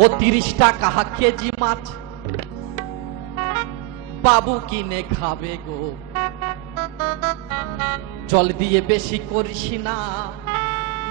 ও 30 টাকা কেজি মাছ বাবু কিনে খাবে গো, জল দিয়ে বেশি করিস না।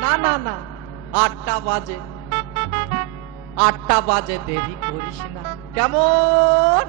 না না না, 8টা বাজে দেরি করিস না। কেমন?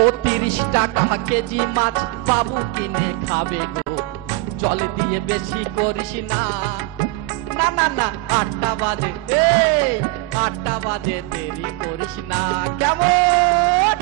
ও 30 টাকা কেজি মাছ বাবু কিনে খাবে গো, জল দিয়ে বেশি করিস না। না না না, 8টা বাজে, 8টা বাজে দেরি করিস না। কেমন?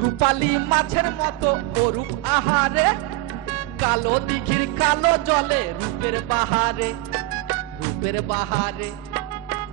রূপালী মাছের মতো অরূপ আহারে, কালো দিঘির কালো জলে রূপের বাহারে, রূপের বাহারে,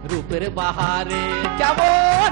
রূপের বাহারে। কেমন?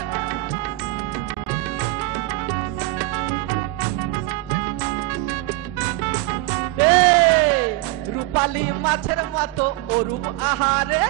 রূপালী মাছের মতো অরূপ আহারে,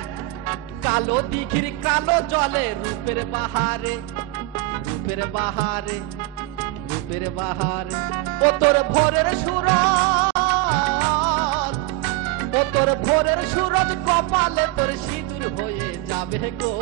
কালো দিঘির কালো জলে রূপের বাহারে, রূপের বাহারে, রূপের বাহারে। ও তোর ভোরের সুরজ, ও তোর ভোরের সুরজ কপালে তোর সিঁদুর হয়ে যাবে গো,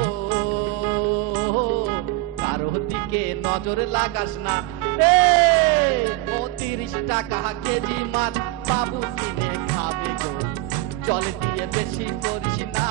কারো দিকে নজর লাগাস না। ও 30 টাকা কেজি মাছ বাবু কিনে খাবে গো, জল দিয়ে বেশি করিস না।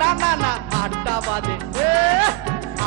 না না না, 8টা বাজে,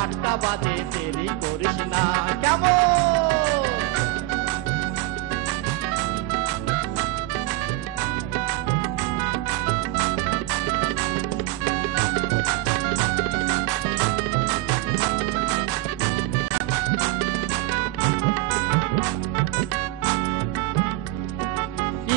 8টা বাজে দেরি করিস না। কেমন?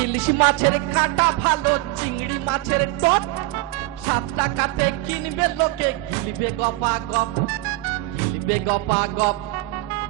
ইলিশ মাছের কাঁটা ভালো, চিংড়ি মাছের টক, 7 টাকাতে কিনবে লোকে, গিলবে গপা গপ, গিলবে গপা গপ,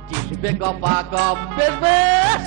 গিলবে গপা গপ। বেশ বেশ।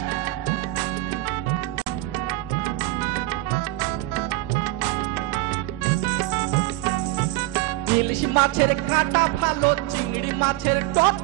ইলিশ মাছের কাঁটা ভালো, চিংড়ি মাছের টক,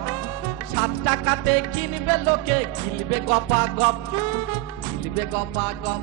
7 টাকাতে কিনবে লোকে, গিলবে গপা গপ, গিলবে গপা গপ,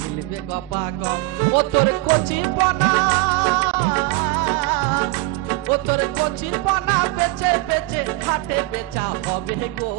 গিলবে গপা গপ। ও তোর কচি বনা, ও তোর কচি বনা বেচে বেচে হাটে বেচা হবে গো,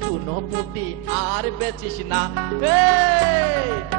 শুনো পুটি আর বেচিস না।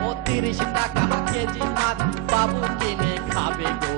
ও 30 টাকা কেজি মাছ বাবু কিনে খাবে গো,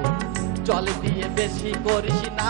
জল দিয়ে বেশি করিস না।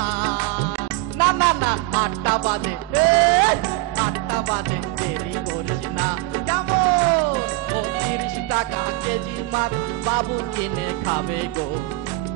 না না না, 8টা বাজে, 8টা বাজে দেরি করিস না। কেমন? ও 30 টাকা কেজি মাছ বাবু কিনে খাবে গো,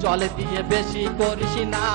জল দিয়ে বেশি করিস না।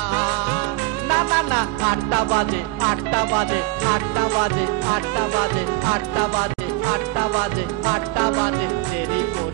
না না না, 8টা বাজে, 8টা বাজে, 8টা বাজে, 8টা বাজে, 8টা বাজে, 8টা বাজে, 8টা বাজে দেরি করিস।